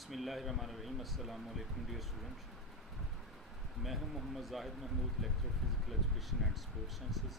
बिस्मिल्लाहिर्रहमानिर्रहीम। अस्सलाम वालेकुम डियर स्टूडेंट। मैं हूं Mohammad Zahid Mahmood, lecture physical education and sports sciences,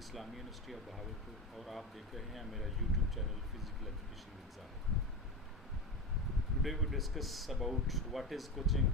Islamia university of Bahawalpur, और आप देख रहे हैं मेरा YouTube channel physical education with Zahid. Today we discuss about what is coaching,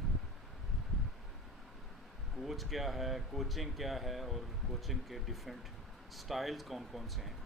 coach क्या है, कोचिंग क्या है और कोचिंग के डिफरेंट स्टाइल्स कौन कौन से हैं,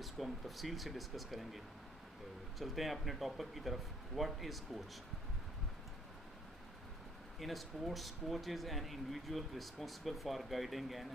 इसको हम तफसील से डिस्कस करेंगे। तो चलते हैं अपने टॉपिक की तरफ। What is coach? In a sports, coach is an individual responsible for guiding and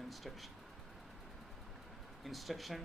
instruction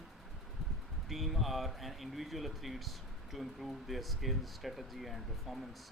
team or an individual athletes to improve their skills, strategy and performance.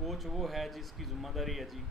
Coach वो है जिसकी ज़िम्मेदारी है जी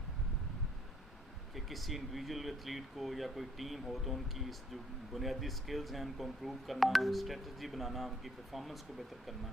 कि किसी इंडिविजुअल एथलीट को या कोई टीम हो तो उनकी जो बुनियादी स्किल्स हैं उनको इम्प्रूव करना, स्ट्रेटजी बनाना, उनकी परफॉर्मेंस को बेहतर करना।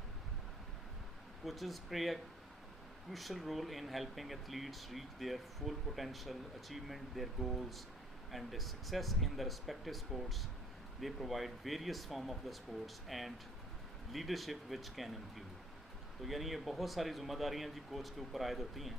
Coaches play a crucial role in helping athletes reach their full potential, achievement their goals and success in the respective sports. They provide various form of the sports and leadership which can include. तो यानी ये बहुत सारी ज़िम्मेदारियाँ जी coach के ऊपर आयद होती हैं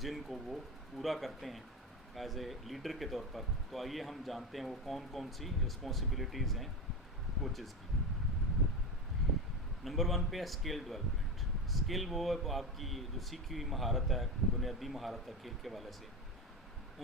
जिनको वो पूरा करते हैं एज ए लीडर के तौर पर। तो आइए हम जानते हैं वो कौन कौन सी रिस्पॉन्सिबिलिटीज़ हैं कोचेज़ की। नंबर 1 पे है स्किल डेवलपमेंट। स्किल वो आपकी जो सीखी हुई महारत है, बुनियादी महारत है खेल के वाले से,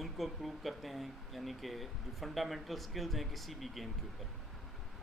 उनको इम्प्रूव करते हैं। यानी कि जो फंडामेंटल स्किल्स हैं किसी भी गेम के ऊपर,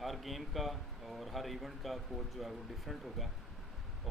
हर गेम का और हर इवेंट का कोच जो है वो डिफरेंट होगा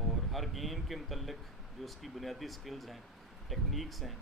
और हर गेम के मतलब जो उसकी बुनियादी स्किल्स हैं, टेक्निक्स हैं,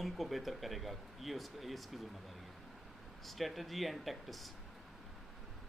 उनको बेहतर करेगा। ये इसकी ज़िम्मेदारी है। Strategy and tactics.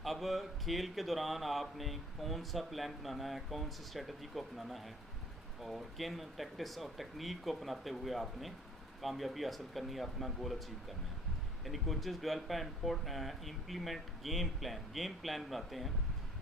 अब खेल के दौरान आपने कौन सा प्लान बनाना है, कौन सी स्ट्रेटजी को अपनाना है और किन टैक्टिक्स और टेक्निक को अपनाते हुए आपने कामयाबी हासिल करनी है, अपना गोल अचीव करना है। यानी coaches develop implement game plan बनाते हैं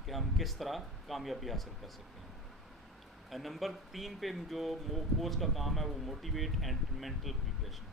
कि हम किस तरह कामयाबी हासिल कर सकते हैं। नंबर 3 पे जो कोच का काम है वो मोटिवेट एंड मेंटल प्रिपरेशन,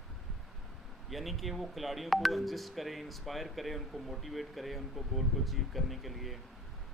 यानी कि वो खिलाड़ियों को एग्जिस्ट करे, इंस्पायर करे, उनको मोटिवेट करे उनको गोल को अचीव करने के लिए।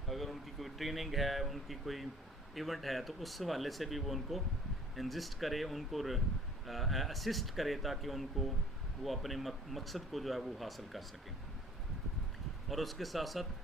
अगर उनकी कोई ट्रेनिंग है, उनकी कोई इवेंट है तो उस हवाले से भी वो उनको एग्जिस्ट करे, उनको असिस्ट करे ताकि उनको वो अपने मकसद को जो है वो हासिल कर सकें। और उसके साथ साथ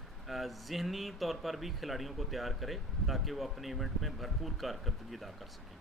ज़हनी तौर पर भी खिलाड़ियों को तैयार करे ताकि वो अपने इवेंट में भरपूर कारकर्दगी अदा कर सकें।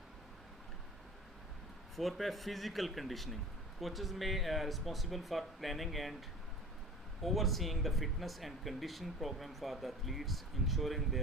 4 पे फिज़िकल कंडीशनिंग। कोचेस में responsible for planning and overseeing the fitness and conditioning program for the athletes, ensuring they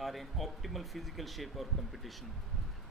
are in optimal physical shape or competition.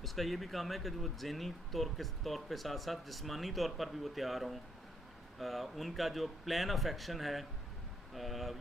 उसका ये भी काम है कि जो ज़हनी तौर पे साथ साथ जिस्मानी तौर पर भी वो तैयार हों। उनका जो प्लान ऑफ एक्शन है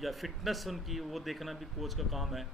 या फिटनेस उनकी, वो देखना भी कोच का काम है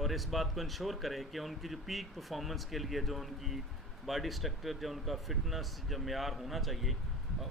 और इस बात को इंश्योर करे कि उनकी जो पीक परफॉर्मेंस के लिए जो उनकी बॉडी स्ट्रक्चर, जो उनका फिटनेस जो मेयार होना चाहिए,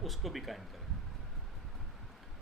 उसको भी कायम करें।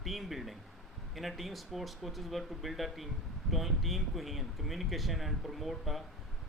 Team building. In a team sports coaches work to build a team cohesion, communication and promote a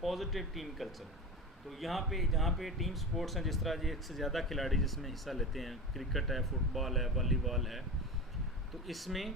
positive team culture. तो जहाँ पे टीम स्पोर्ट्स हैं, जिस तरह एक से ज़्यादा खिलाड़ी जिसमें हिस्सा लेते हैं, क्रिकेट है, फुटबॉल है, वॉलीबॉल है, तो इसमें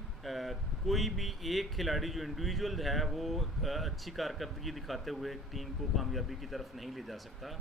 कोई भी एक खिलाड़ी जो इंडिविजुअल है वो अच्छी कारकर्दगी दिखाते हुए टीम को कामयाबी की तरफ नहीं ले जा सकता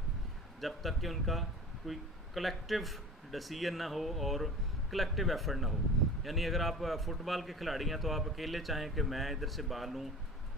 जब तक कि उनका कोई कलेक्टिव डिसीजन ना हो और कलेक्टिव एफर्ट ना हो। यानी अगर आप फुटबॉल के खिलाड़ी हैं तो आप अकेले चाहें कि मैं इधर से बाल लूँ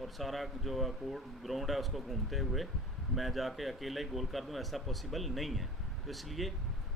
और सारा जो ग्राउंड है उसको घूमते हुए मैं जाके अकेले ही गोल कर दूँ, ऐसा पॉसिबल नहीं है। तो इसलिए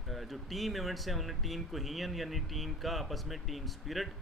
जो टीम इवेंट्स हैं उन्हें टीम कोहेजन यानी टीम का आपस में टीम स्पिरिट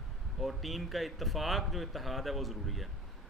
और टीम का इत्तेफाक, जो इत्तेहाद है वो ज़रूरी है,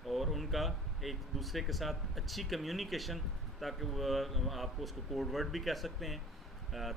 और उनका एक दूसरे के साथ अच्छी कम्युनिकेशन, ताकि वो आपको उसको कोड वर्ड भी कह सकते हैं,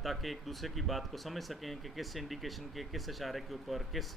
ताकि एक दूसरे की बात को समझ सकें कि किस इंडिकेशन के, किस इशारे के ऊपर, किस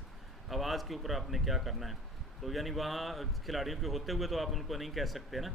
आवाज़ के ऊपर आपने क्या करना है। तो यानी वहाँ खिलाड़ियों के होते हुए तो आप उनको नहीं कह सकते ना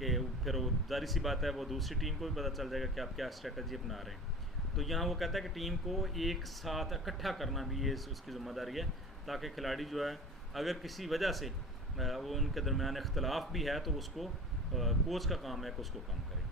कि फिर वो जारी सी बात है वो दूसरी टीम को भी पता चल जाएगा कि आप क्या स्ट्रेटजी अपना रहे हैं। तो यहाँ वो कहता है कि टीम को एक साथ इकट्ठा करना भी ये उसकी ज़िम्मेदारी है, ताकि खिलाड़ी जो है अगर किसी वजह से वो उनके दरमियान इख्तलाफ भी है तो उसको कोच का काम है कि उसको कम करे।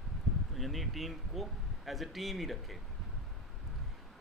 तो यानी टीम को एज ए टीम ही रखे,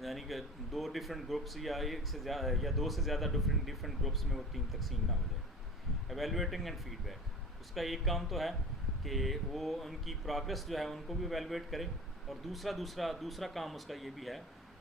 यानी कि 2 डिफरेंट ग्रुप्स या 1 से ज़्यादा या 2 से ज़्यादा डिफरेंट ग्रुप्स में वो टीम तकसीम ना हो जाए। Evaluating and feedback. उसका एक काम तो है कि वो उनकी प्रोग्रेस जो है उनको भी एवेलुएट करे, और दूसरा काम उसका ये भी है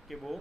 कि वो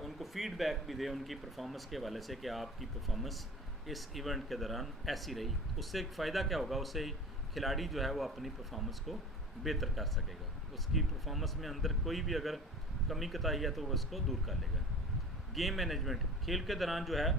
उनको फीडबैक भी दे उनकी परफॉर्मेंस के हवाले से कि आपकी परफॉर्मेंस इस इवेंट के दौरान ऐसी रही। उससे एक फ़ायदा क्या होगा, उससे खिलाड़ी जो है वो अपनी परफॉर्मेंस को बेहतर कर सकेगा, उसकी परफॉर्मेंस में अंदर कोई भी अगर कमी कताई है तो वो उसको दूर कर लेगा। गेम मैनेजमेंट, खेल के दौरान जो है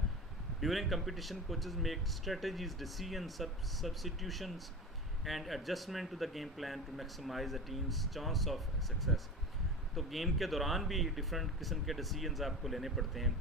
during competition coaches make strategies, decision, substitutions and adjustment to the game plan to maximize the team's chance of success. तो गेम के दौरान भी डिफरेंट किस्म के डिसीजंस आपको लेने पड़ते हैं।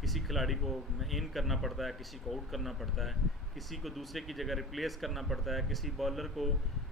किसी खिलाड़ी को इन करना पड़ता है, किसी को आउट करना पड़ता है, किसी को दूसरे की जगह रिप्लेस करना पड़ता है, किसी बॉलर को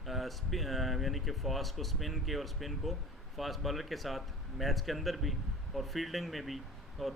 यानी कि फास्ट को स्पिन के और स्पिन को फास्ट बॉलर के साथ मैच के अंदर भी और फील्डिंग में भी, और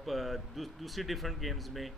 दूसरी डिफरेंट गेम्स में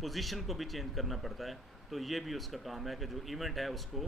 पोजीशन को भी चेंज करना पड़ता है। तो ये भी उसका काम है कि जो इवेंट है उसको,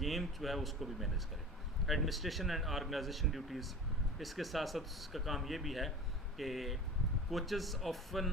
गेम जो है उसको भी मैनेज करे। एडमिनिस्ट्रेशन एंड ऑर्गेनाइजेशन ड्यूटीज़, इसके साथ साथ उसका काम ये भी है कि coaches often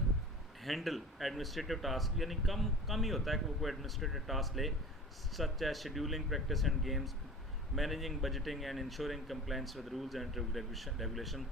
handle administrative task, यानी कम ही होता है कि वो कोई एडमिनिस्ट्रेटिव टास्क ले, such as scheduling practice and games, managing budgeting and ensuring compliance with rules and regulation.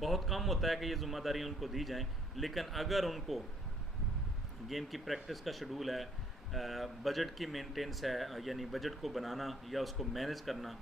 बहुत कम होता है कि ये ज़िम्मेदारी उनको दी जाएँ, लेकिन अगर उनको गेम की प्रैक्टिस का शेड्यूल है, बजट की मेंटेनेंस है, यानी बजट को बनाना या उसको मैनेज करना,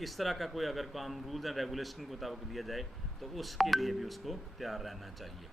इस तरह का कोई अगर काम रूल्स एंड रेगुलेशन के मुताबिक दिया जाए तो उसके लिए भी उसको तैयार रहना चाहिए।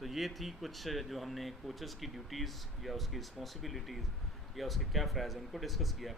तो ये थी कुछ जो हमने कोचेस की ड्यूटीज़ या उसकी रिस्पॉन्सिबिलिटीज़ या उसके क्या फ़राइज़ हैं उनको डिस्कस किया।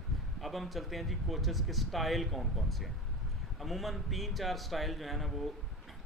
अब हम चलते हैं जी कोचेस के स्टाइल कौन कौन से हैं। अमूमन 3-4 स्टाइल जो है ना वो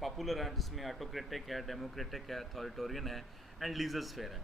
पॉपुलर हैं, जिसमें ऑटोक्रेटिक है, डेमोक्रेटिक है, अथॉरिटेरियन है एंड लीजर-फेयर है।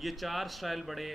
ये 4 स्टाइल बड़े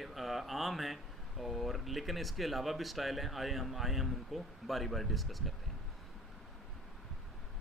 आम हैं, और लेकिन इसके अलावा भी स्टाइल हैं। आए हम उनको बारी बारी डिस्कस करते हैं।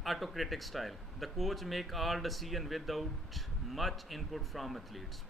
Autocratic style, the coach make all decision without much input from athletes.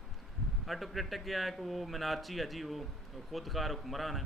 Autocratic क्या है कि वो मिनार्ची है जी, वो खुद कार हुक्मरान है,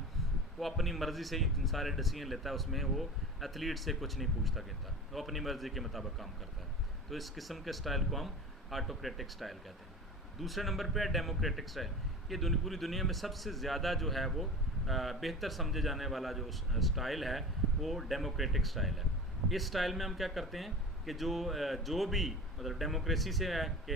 वो अपनी मर्ज़ी से ही सारे डिसीजन लेता है, उसमें वो एथलीट से कुछ नहीं पूछता कहता, वो अपनी मर्ज़ी के मुताबिक काम करता है। तो इस किस्म के स्टाइल को हम ऑटोक्रेटिक स्टाइल कहते हैं। दूसरे नंबर पे है डेमोक्रेटिक स्टाइल। ये पूरी दुनिया में सबसे ज़्यादा जो है वो बेहतर समझे जाने वाला जो स्टाइल है वो डेमोक्रेटिक स्टाइल है। इस स्टाइल में हम क्या करते हैं कि जो भी मतलब डेमोक्रेसी से है कि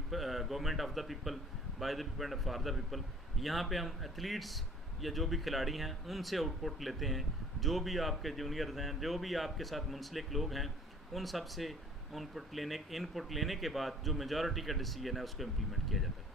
government of the people, by the people and for the people, यहाँ पे हम एथलीट्स या जो भी खिलाड़ी हैं उनसे आउटपुट लेते हैं, जो भी आपके जूनियर्स हैं, जो भी आपके साथ मुंसलिक लोग हैं, उन सब से इनपुट लेने के बाद जो मेजॉरिटी का डिसीजन है उसको इम्प्लीमेंट किया जाता है।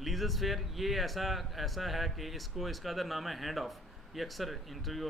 लीजर्स फेयर ये ऐसा है कि इसका अदर नाम है हैंड ऑफ। ये अक्सर इंटरव्यू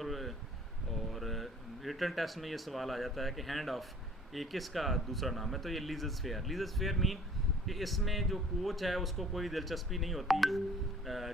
और रिटन टेस्ट में ये सवाल आ जाता है कि हैंड ऑफ ये किसका दूसरा नाम है। तो ये लीजर्स फेयर मीन कि इसमें जो कोच है उसको कोई दिलचस्पी नहीं होती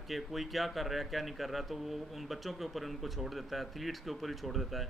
कि कोई क्या कर रहा है क्या नहीं कर रहा, तो वो उन बच्चों के ऊपर उनको छोड़ देता है, एथलीट्स के ऊपर ही छोड़ देता है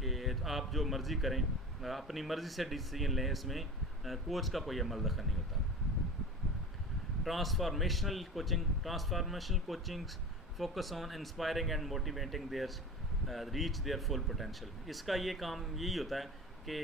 कि आप जो मर्ज़ी करें, अपनी मर्ज़ी से डिसीजन लें, इसमें कोच का कोई अमल दखल नहीं होता। Transformational coaching focus on inspiring and motivating there reach there full potential. इसका ये काम यही होता है कि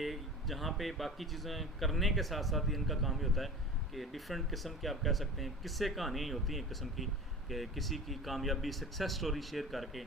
जहाँ पे बाकी चीज़ें करने के साथ साथ इनका काम ही होता है कि डिफरेंट किस्म के आप कह सकते हैं किस्से कहानियाँ ही होती हैं किस्म की, कि किसी की कामयाबी सक्सेस स्टोरी शेयर करके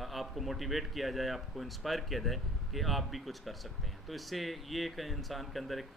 आपको मोटिवेट किया जाए, आपको इंस्पायर किया जाए कि आप भी कुछ कर सकते हैं। तो इससे ये एक इंसान के अंदर एक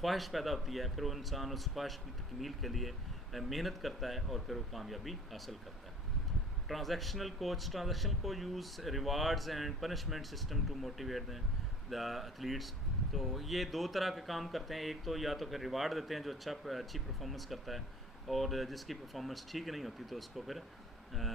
ख्वाहिश पैदा होती है, फिर वो इंसान उस ख्वाहिश की तकमील के लिए मेहनत करता है और फिर वो कामयाबी हासिल करता है। ट्रांजैक्शनल को use rewards and punishment system to motivate the athletes. तो ये 2 तरह के काम करते हैं। एक तो या तो फिर रिवार्ड देते हैं जो अच्छी परफॉर्मेंस करता है, और जिसकी परफॉर्मेंस ठीक नहीं होती तो उसको फिर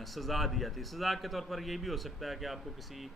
सज़ा दी जाती है। सज़ा के तौर पर ये भी हो सकता है कि आपको किसी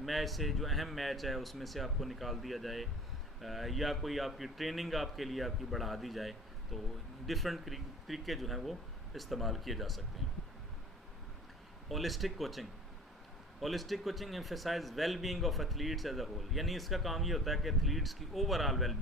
मैच से, जो अहम मैच है उसमें से आपको निकाल दिया जाए, या कोई आपकी ट्रेनिंग आपके लिए आपकी बढ़ा दी जाए। तो डिफरेंट तरीके जो हैं वो इस्तेमाल किए जा सकते हैं। Holistic coaching emphasize well being of athletes as a whole, यानी इसका काम ये होता है कि एथलीट्स की ओवरऑल वेल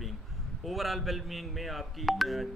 बीइंग में आपकी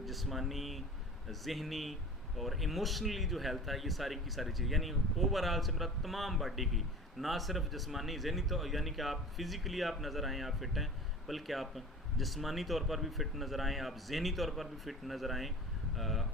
जिस्मानी, जहनी और इमोशनली जो हेल्थ है, ये सारी की सारी चीज़, यानी ओवरऑल से मेरा तमाम बॉडी की, ना सिर्फ जिस्मानी जहनी, तो यानी कि आप फिज़िकली आप नज़र आएँ आप फिट हैं, बल्कि आप जिस्मानी तौर पर भी फ़िट नज़र आएँ, आप जहनी तौर पर भी फ़िट नज़र आएँ,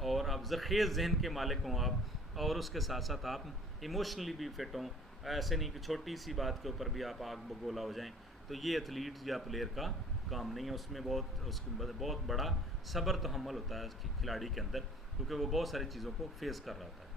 और आप ज़रखेज़ जहन के मालिक हों आप, और उसके साथ साथ आप इमोशनली भी फ़िट हों, ऐसे नहीं कि छोटी सी बात के ऊपर भी आप आग बगोला हो जाएं। तो ये एथलीट या प्लेयर का काम नहीं है, उसमें बहुत बड़ा सब्र तहम्मुल होता है खिलाड़ी के अंदर, क्योंकि वो बहुत सारी चीज़ों को फेस कर रहा होता है।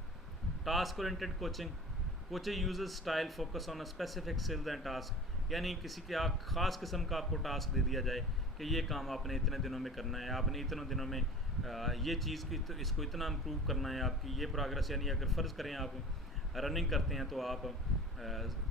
Task oriented coaching, coaching uses style focus on a specific skills and task, यानी किसी के ख़ास किस्म का आपको टास्क दे दिया जाए कि ये काम आपने इतने दिनों में करना है, आपने इतने दिनों में ये चीज़ की तो इसको इतना इम्प्रूव करना है, आपकी ये प्रोग्रेस, यानी अगर फ़र्ज़ करें आप रनिंग करते हैं तो आप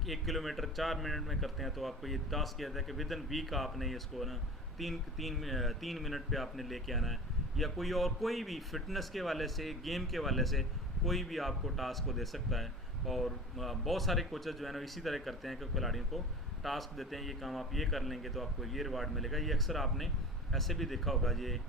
1 किलोमीटर 4 मिनट में करते हैं, तो आपको ये टास्क किया जाता है कि विद इन वीक आपने इसको ना 3 मिनट पे आपने लेके आना है, या कोई भी फिटनेस के वाले से, गेम के वाले से कोई भी आपको टास्क को दे सकता है। और बहुत सारे कोचेस जो है ना इसी तरह करते हैं कि खिलाड़ियों को टास्क देते हैं, ये काम आप ये कर लेंगे तो आपको ये रिवार्ड मिलेगा। ये अक्सर आपने ऐसे भी देखा होगा, ये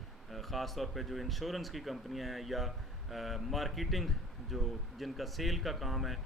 ख़ास तौर पे जो इंश्योरेंस की कंपनियां हैं या मार्केटिंग जिनका सेल का काम है,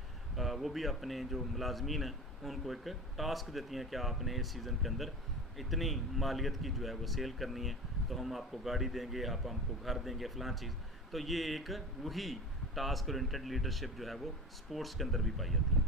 वो भी अपने जो मुलाजमीन हैं उनको एक टास्क देती हैं कि आपने इस सीज़न के अंदर इतनी मालियत की जो है वो सेल करनी है, तो हम आपको गाड़ी देंगे, आप हमको घर देंगे, फ़लाँ चीज़। तो ये एक वही टास्क ओरिएंटेड लीडरशिप जो है वो स्पोर्ट्स के अंदर भी पाई जाती है।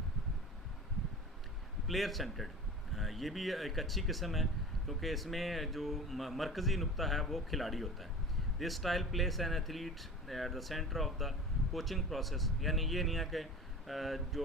प्लेयर सेंटर्ड, ये भी एक अच्छी किस्म है, क्योंकि इसमें जो मरकज़ी नुक्ता है वो खिलाड़ी होता है। This style place an athlete at the centre of the coaching process, यानी ये नहीं है कि जो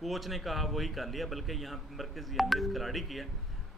कोच ने कहा वही कर लिया, बल्कि यहाँ मरकज़ी अहमियत खिलाड़ी की है,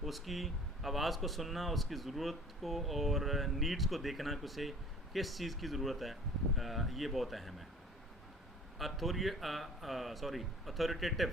उसकी आवाज़ को सुनना, उसकी ज़रूरत को और नीड्स को देखना कि उसे किस चीज़ की ज़रूरत है, ये बहुत अहम है। अथॉरिटेटिव,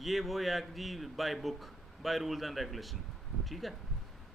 ये वो है कि जी by book, by rules and regulation, ठीक है,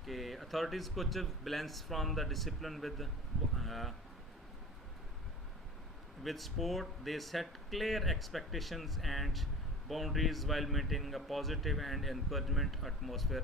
कि अथॉरिटीज़ कुछ balance from the discipline with sport, they set clear expectations and boundaries while maintaining a positive and encouragement atmosphere।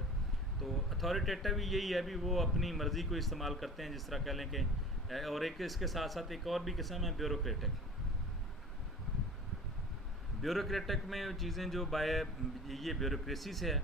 तो अथॉरिटेटिव यही है भी, वो अपनी मर्ज़ी को इस्तेमाल करते हैं, जिस तरह कह लें कि, और एक इसके साथ साथ एक और भी किस्म है ब्यूरोक्रेटिक। ब्यूरोक्रेटिक में चीज़ें जो ये ब्यूरोक्रेसी से है,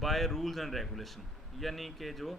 बाय रूल्स एंड रेगुलेशन, यानी कि जो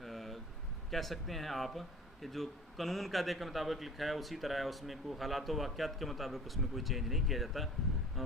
कह सकते हैं आप कि जो कानून कायदे के मुताबिक लिखा है उसी तरह है, उसमें कोई हालात वाक़यात के मुताबिक उसमें कोई चेंज नहीं किया जाता,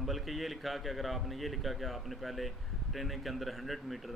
बल्कि ये लिखा कि अगर आपने ये लिखा कि आपने पहले ट्रेनिंग के अंदर 100 मीटर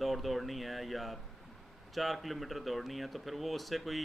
दौड़नी है या 4 किलोमीटर दौड़नी है, तो फिर वो उससे कोई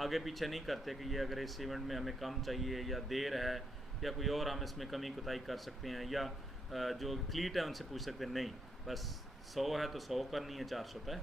आगे पीछे नहीं करते कि ये अगर इस इवेंट में हमें कम चाहिए या देर है या कोई और हम इसमें कमी कोताही कर सकते हैं, या जो एथलीट है उनसे पूछ सकते हैं, नहीं बस 100 है तो 100 करनी है, 400 है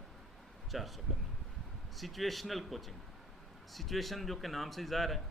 400 करनी है। सिचुएशनल कोचिंग, सिचुएशन जो कि नाम से ज़ाहिर है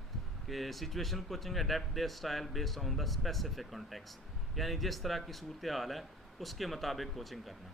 कि situational coaching adapt there style based on the specific context, यानी जिस तरह की सूरत हाल है उसके मुताबिक कोचिंग करना।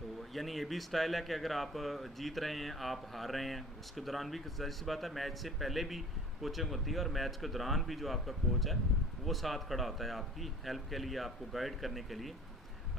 तो यानी ये भी स्टाइल है कि अगर आप जीत रहे हैं, आप हार रहे हैं, उसके दौरान भी जाहिर सी बात है मैच से पहले भी कोचिंग होती है, और मैच के दौरान भी जो आपका कोच है वो साथ खड़ा होता है आपकी हेल्प के लिए, आपको गाइड करने के लिए।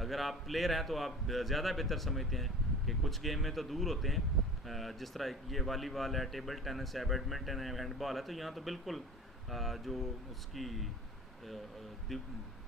अगर आप प्लेयर हैं तो आप ज़्यादा बेहतर समझते हैं कि कुछ गेम में तो दूर होते हैं, जिस तरह ये वॉलीबॉल है, टेबल टेनिस है, बैडमिंटन है, हैंडबॉल है, तो यहाँ तो बिल्कुल जो उसकी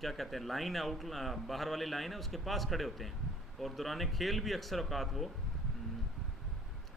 क्या कहते हैं लाइन आउट, बाहर वाली लाइन है उसके पास खड़े होते हैं, और दौरान खेल भी अक्सर औकात वो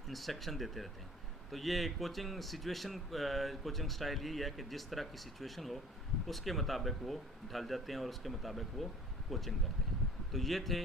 इंस्ट्रक्शन देते रहते हैं। तो ये कोचिंग स्टाइल यही है कि जिस तरह की सिचुएशन हो उसके मुताबिक वो ढल जाते हैं और उसके मुताबिक वो कोचिंग करते हैं। तो ये थे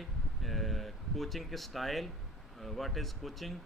कोचिंग के स्टाइल, व्हाट इज़ कोचिंग,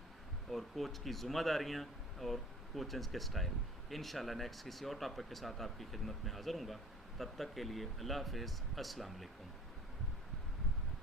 और कोच की ज़िम्मेदारियाँ और कोचिंग के स्टाइल। इंशाल्लाह नेक्स्ट किसी और टॉपिक के साथ आपकी खिदमत में हाज़िर हूँगा। तब तक के लिए अल्लाह हाफ़िज़, अस्सलाम वालेकुम।